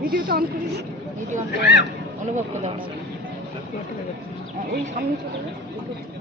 ভিডিওটা অন করে video on করে অনুভব করে দাও না ওই সামনে চলে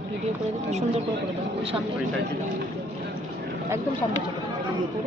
ভিডিও করে দিতে সুন্দর করে দাও ওই সামনে একদম সামনে চলে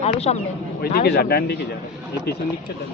আরো সামনে ওই দিকে যা ডান দিকে যা এই পিছন দিকটা ডান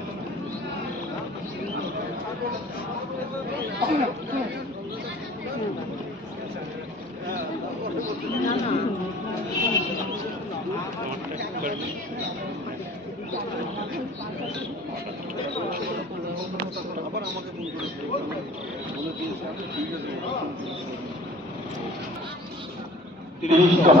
তিরিশতম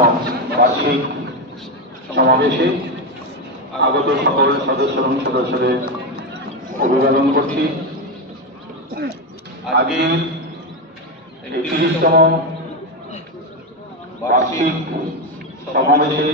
বার্ষিক সমাবেশে আগত সকল সদস্য এবং সদস্যদের অভিবাদন করছি। আগের এই ৩০তম বার্ষিক সমাবেশে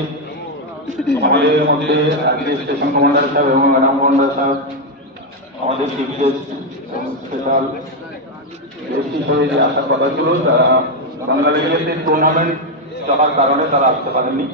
আমাদের মধ্যে আগের স্টেশন কমান্ডার সাহেব এবং ম্যাডাম কমান্ডার সাহেব আমাদের চিফ গেস্ট এবং স্পেশাল গেস্ট হিসেবে যে আসার কথা ছিল, তারা বাংলাদেশ টুর্নামেন্ট চলার কারণে তারা আসতে পারেনি।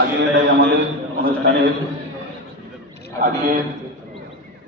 আজকে তাই আমাদের অনুষ্ঠানের আজকে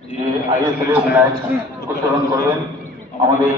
যে আইএসএল এর ম্যাচ উত্তোলন করবেন আমাদের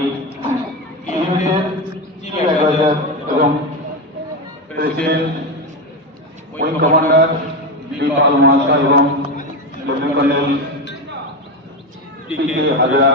ইউনিটের চিফ অ্যাডভাইজার এবং প্রেসিডেন্ট উইং কমান্ডার বি পাল মহাশয় এবং লেফটেন্যান্ট কর্নেল টি.কে. হাজরা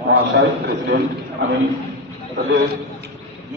মহাশয় প্রেসিডেন্ট, আমি তাদের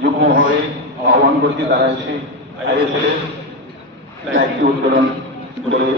যুগ্মভাবে আহ্বান করছি তারা এসে আইএসএল এর ফ্ল্যাগটি উত্তোলন করে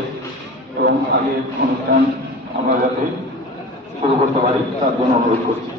এবং আগে অনুষ্ঠান আমরা যাতে শুরু করতে পারি তার জন্য অনুরোধ করছি।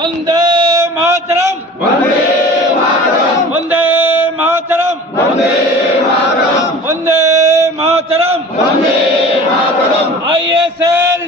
वंदे मातरम, वंदे मातरम, वंदे मातरम, वंदे मातरम, वंदे मातरम, वंदे मातरम। आईएसएल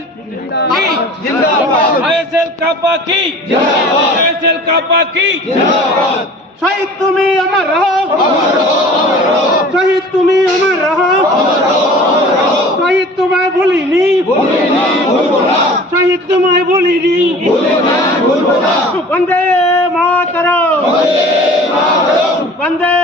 जिंदाबाद, आईएसएल कापा की जिंदाबाद, आईएसएल कापा की जिंदाबाद। शहीद तुम्हें अमर रहो, शहीद तुम्हें अमर रहो, शहीद तुम्हें भूली नहीं, शहीद तुम्हें भूली नहीं। वंदे मातरम, वंदे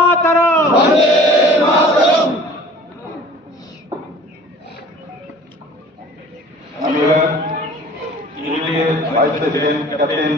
मातरम। আমি এবার ইউনিটের ভাইস প্রেসিডেন্ট ক্যাপ্টেন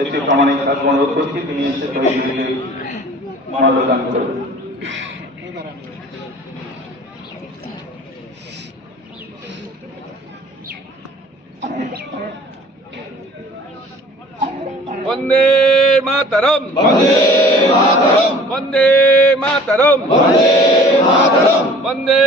এসপি প্রামাণিক সাহেবকে অনুরোধ করছি তিনি এসে শহীদ মিনারে মানবদান করবেন। वंदे मातरम, वंदे मातरम, वंदे मातरम, वंदे मातरम, वंदे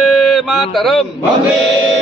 मातरम, वंदे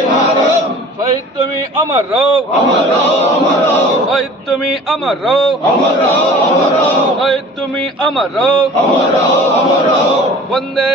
मातरम। शहीद तुम्हें अमर रहो, अमर रहो, अमर रहो, शहीद तुम्हें अमर रहो, अमर रहो, अमर रहो, शहीद तुम्हें अमर रहो, अमर रहो, अमर रहो। वंदे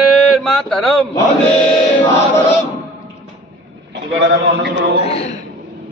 मातरम, वंदे मातरम। এবার আমি অনুরোধ করব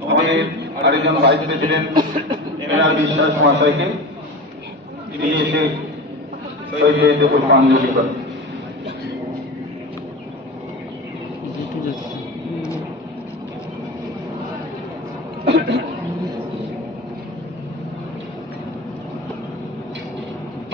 আমাদের আরেকজন ভাইস প্রেসিডেন্ট এমআর বিশ্বাস মহাশয়কে, তিনি এসে শহীদদের পুষ্পাঞ্জলি করেন।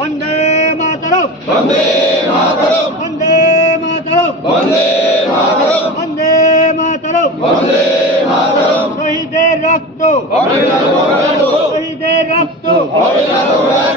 वंदे मातरम, वंदे मातरम, वंदे मातरम, वंदे मातरम, वंदे मातरम, वंदे मातरम। রক্ত শহীদের রক্ত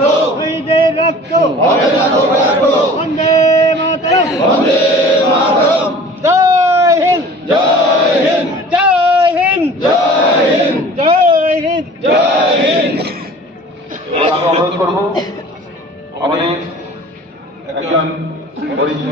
শহীদের রক্ত বন্দে মাতরম জয় হিন্দ জয় হিন্দ জয় হিন্দ জয় হিন্দ জয় হিন্দ জয় হিন্দ। আমরা অনুরোধ করব আমাদের একজন বরিষ্ঠ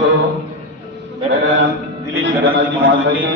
ভেটারান দিলীপ ব্যানার্জি মহাশয়কে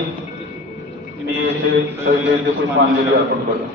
নিয়ে এসে শহীদদের পুষ্পাঞ্জলি অর্পণ করবেন।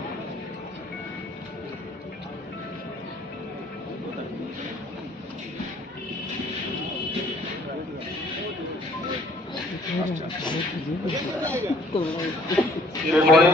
এরপরে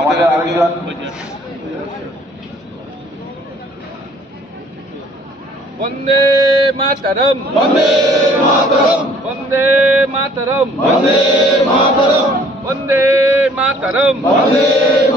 আমাদের আরেকজন বন্দে মাতরম বন্দে মাতরম বন্দে মাতরম বন্দে মাতরম বন্দে মাতরম বন্দে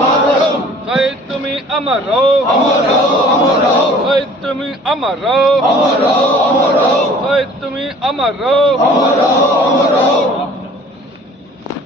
মাতরম শহীদ তুমি অমর রও অমর রও অমর রও শহীদ তুমি অমর রও অমর রও অমর রও শহীদ তুমি অমর রও অমর রও অমর রও।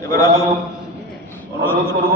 এবার আমি অনুরোধ করব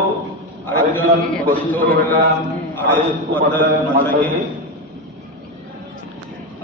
আরেকজন বরিষ্ঠ ভেটারান আরএস উপাধ্যায় মহাশয়কে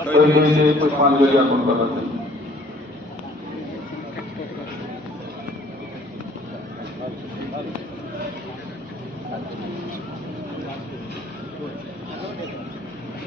শহীদদের পুষ্পাঞ্জলি অর্পণ করার জন্য।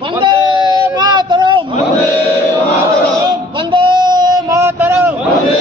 বন্দে মাতরম বন্দে মাতরম বন্দে মাতরম বন্দে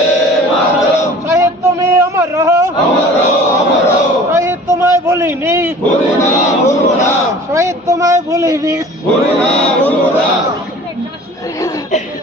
মাতরম শহীদ তুমি অমর রহো অমর রহো অমর রহো শহীদ তোমায় ভুলিনি ভুলবো না শহীদ তোমায় ভুলিনি ভুলবো না।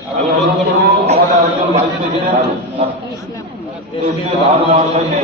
আমি অনুরোধ করব আমাদের আরেকজন ভাইস প্রেসিডেন্ট এসপি ধার মহাশয়কে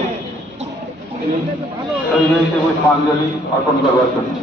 শহীদদের পুষ্পাঞ্জলি অর্পণ করবার জন্য।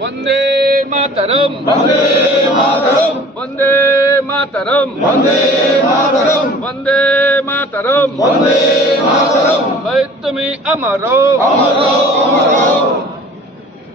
বন্দে মাতরম বন্দে মাতরম বন্দে মাতরম বন্দে মাতরম বন্দে মাতরম বন্দে মাতরম শহীদ তুমি অমর রও অমর রও অমর রও।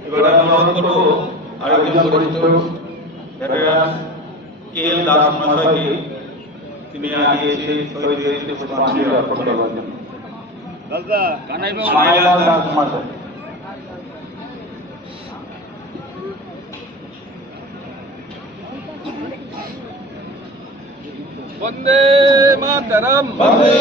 এবার আমি অনুরোধ করব আরেকজন বরিষ্ঠ ভেটারান KL দাস মহাশয়কে তিনি আগে এসে শহীদদের পুষ্পাঞ্জলি অর্পণ করবার জন্য। মায়েলাল দাস মহাশয়। বন্দে মাতরম বন্দে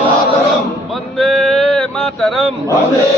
মাতরম বন্দে মাতরম বন্দে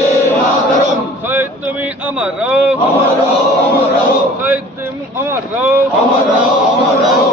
মাতরম শহীদ তুমি অমর রও অমর রও অমর রও শহীদ তুমি অমর রও অমর রও অমর রও।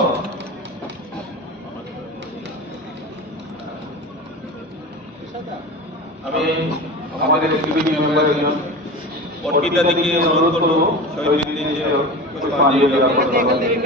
আমি আমাদের এক্সিকিউটিভ মেম্বার একজন অর্পিতা দিকে অনুরোধ করব শহীদদের পুষ্পাঞ্জলি অর্পণ করবার জন্য।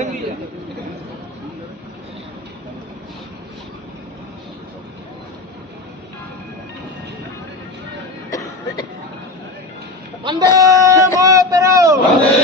বন্দে মাতরম বন্দে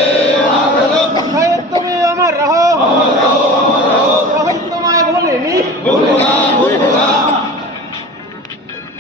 মাতরম শহীদ তুমি অমর রহো অমর রহো অমর রহো শহীদ তোমায় ভুলিনি ভুলবো না।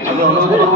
আমি অনুরোধ করব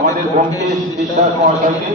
আমাদের ব্যোমকেশ বিশ্বাস মহাশয়কে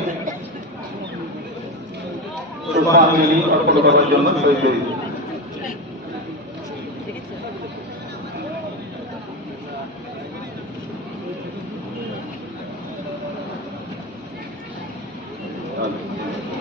পুষ্পাঞ্জলি অর্পণ করবার জন্য শহীদদের।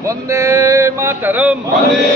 বন্দে মাতরম বন্দে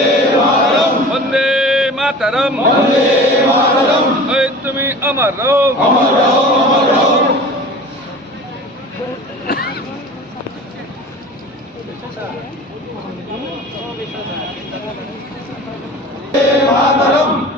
মাতরম বন্দে মাতরম বন্দে মাতরম শহীদ তুমি অমর রও অমর রও অমর রও।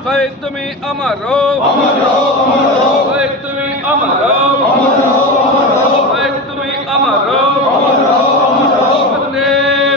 শহীদ তুমি অমর রও অমর রও অমর রও শহীদ তুমি অমর রও অমর রও অমর রও শহীদ তুমি অমর রও অমর রও অমর রও। বন্দে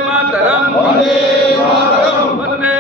মাতরম বন্দে মাতরম বন্দে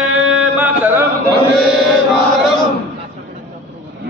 মাতরম বন্দে মাতরম।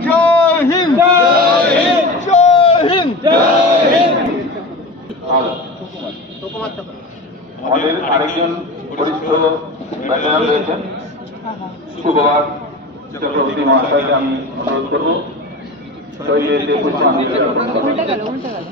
জয় হিন্দ জয় হিন্দ জয় হিন্দ জয় হিন্দ। আমাদের আরেকজন বরিষ্ঠ ভেটারান রয়েছেন সুকুমার চক্রবর্তী মহাশয়কে আমি অনুরোধ করব শহীদদের পুষ্পাঞ্জলি অর্পণ করবার উল্টে জন্য। গেল উল্টে গেল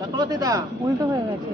চক্রবর্তী দা উল্টো হয়ে গেছে।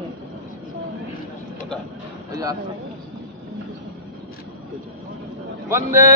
वंदे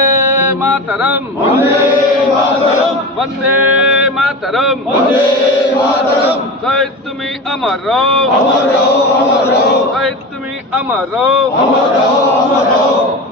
मातरम वंदे मातरम शहीद तुम्ही अमर रहो शहीद तुम्ही अमर रहो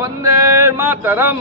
वंदे मातरम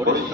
বরিষ্ঠ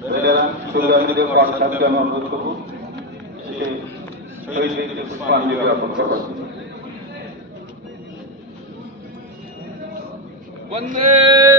ভেটেরান সুলতানদের সাথে আমি অনুরোধ করব সেই শহীদদের পুষ্পাঞ্জলি জ্ঞাপন করবার জন্য। वंदे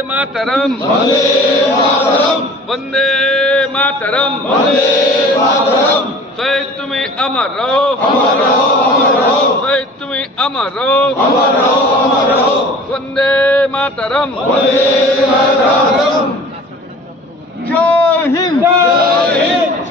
मातरम वंदे मातरम शहीद तुम्ही अमर रहो शहीद तुम्ही अमर रहो वंदे मातरम জয় হিন্দ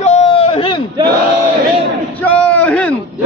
জয় হিন্দ জয় হিন্দ জয় হিন্দ।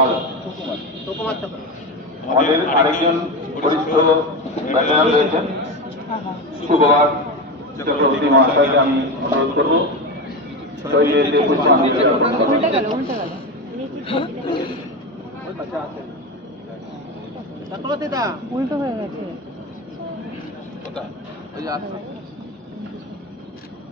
আর আমাদের আরেকজন বরিষ্ঠ ভেটেরান রয়েছেন সুকুমার চক্রবর্তী মহাশয়কে আমি অনুরোধ করব শহীদদের পুষ্পাঞ্জলি জ্ঞাপন করবার উল্টে জন্য। গেল উল্টে গেল উল্টো হয়ে গেছে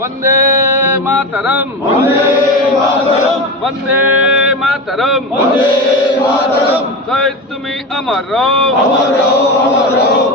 वंदे मातरम वंदे मातरम शहीद तुम्ही अमर रहो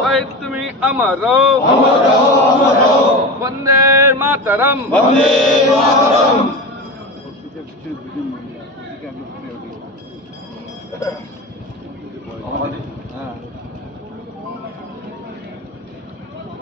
शहीद तुम्ही अमर रहो वंदे मातरम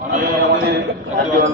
আমি আমাদের একজন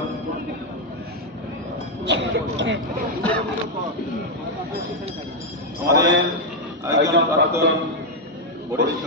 আমাদের একজন প্রাক্তন বরিষ্ঠ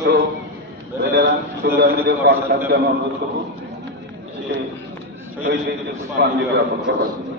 ভেটেরান সুলতানদের সাথে আমি অনুরোধ করব সেই শহীদদের পুষ্পাঞ্জলি জ্ঞাপন করবার জন্য।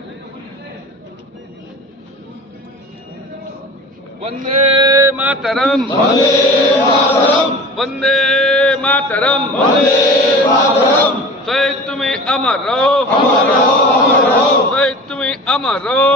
वंदे मातरम वंदे मातरम शहीद तुम्ही अमर रहो शहीद तुम्ही अमर रहो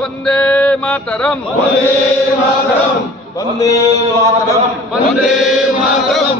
वंदे मातरम वंदे मातरम वंदे मातरम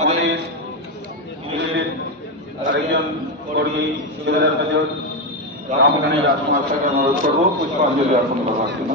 আমাদের ইংরেজের আরেকজন কর্মী সুবেদার মেজর রামখানি রাজকুমারকে অনুরোধ করবো পুষ্পাঞ্জলি অর্পণ করবার জন্য।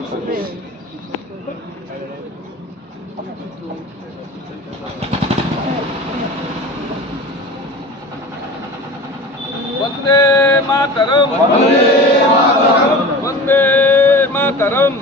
वंदे मातरम वंदे मातरम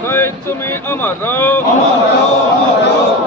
शहीद तुम्ही अमर रहो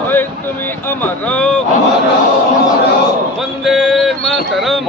शहीद तुम्ही अमर रहो वंदे मातरम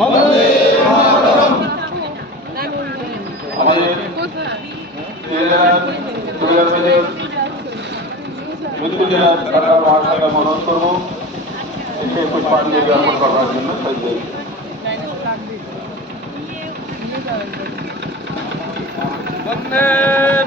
আমাদের সুবেদার মেজর মৃত্যুঞ্জয় সরকার মহাশয়কে অনুরোধ করবো সেই পুষ্পাঞ্জলি অর্পণ করবার জন্য। वंदे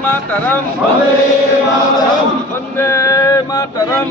मातरम वंदे मातरम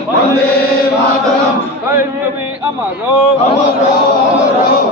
शहीद तुम्ही अमर रहो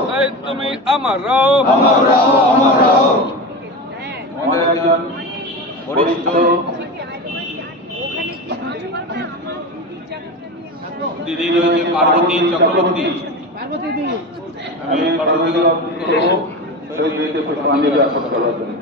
शहीद तुम्ही अमर रहो আমাদের একজন বরিষ্ঠ দিদি রয়েছে পার্বতী চক্রবর্তী। আমি পার্বতী করবো শহীদদের পুষ্পাঞ্জলি অর্পণ করবার জন্য।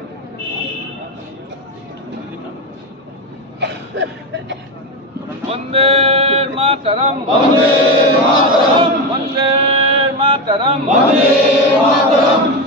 वंदे मातरम वंदे मातरम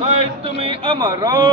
शहीद तुम्ही अमर रहो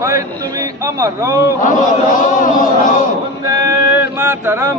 शहीद तुम्ही अमर रहो वंदे मातरम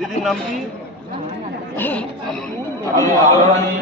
দিদির নাম কি? আমি আলোরানী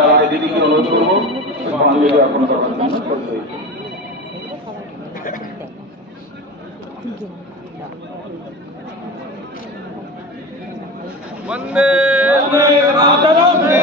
রায় দিদিকে অনুরোধ করবো পুষ্পাঞ্জলি অর্পণ করবার জন্য। वंदे मातरम वंदे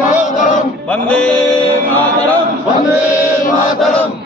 मातरम वंदे मातरम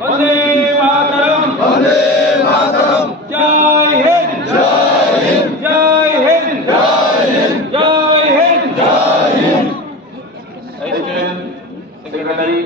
वंदे मातरम वंदे मातरम जय हिंद जय हिंद जय हिंद जय हिंद जय हिंद সেক্রেটারি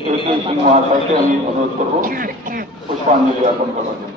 এ কে সিং মহাশয়কে আমি অনুরোধ করব পুষ্পাঞ্জলি অর্পণ করার জন্য।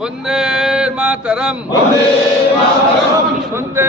বন্দে মাতরম, বন্দে মাতরম, বন্দে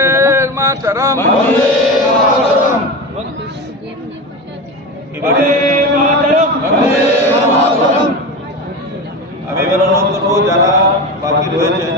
মাতরম, বন্দে মাতরম, বন্দে মাতরম, বন্দে মাতরম। আমি এবার অনুরোধ করবো যারা বাকি রয়েছেন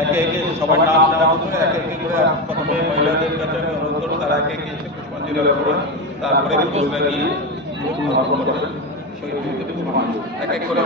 একে একে সবার নাম নেওয়া করে একে একে করে প্রথমে মহিলাদের কাছে আমি অনুরোধ করবো তারা একে একে এসে পুষ্পাঞ্জলি অর্পণ করে তারপরে পুরস্কার দিয়ে অর্পণ করবেন। এক এক করে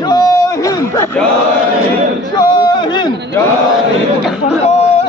জয় হিন্দ জয় হিন্দ জয় হিন্দ জয়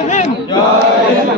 হিন্দ জয় হিন্দ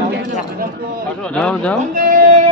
যাও যাও বন্দে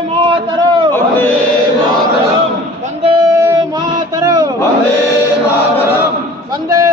মাতরম বন্দে মাতরম বন্দে মাতরম বন্দে মাতরম বন্দে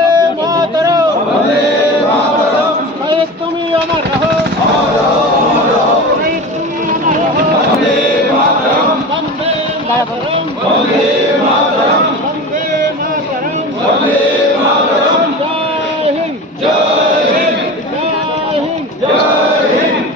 মাতরম বন্দে মাতরম শহীদ তুমি অমর রহো শহীদ তুমি অমর রহো বন্দে মাতরম বন্দে মাতরম বন্দে মাতরম বন্দে মাতরম বন্দে মাতরম জয় হিন্দ জয় হিন্দ জয় হিন্দ জয় হিন্দ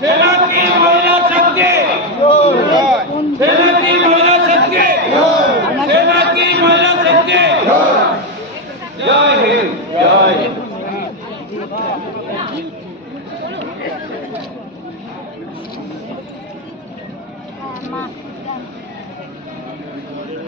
सेना की महिला शक्ति, सेना की महिला शक्ति, सेना की महिला शक्ति। जय हिंद, जय हिंद।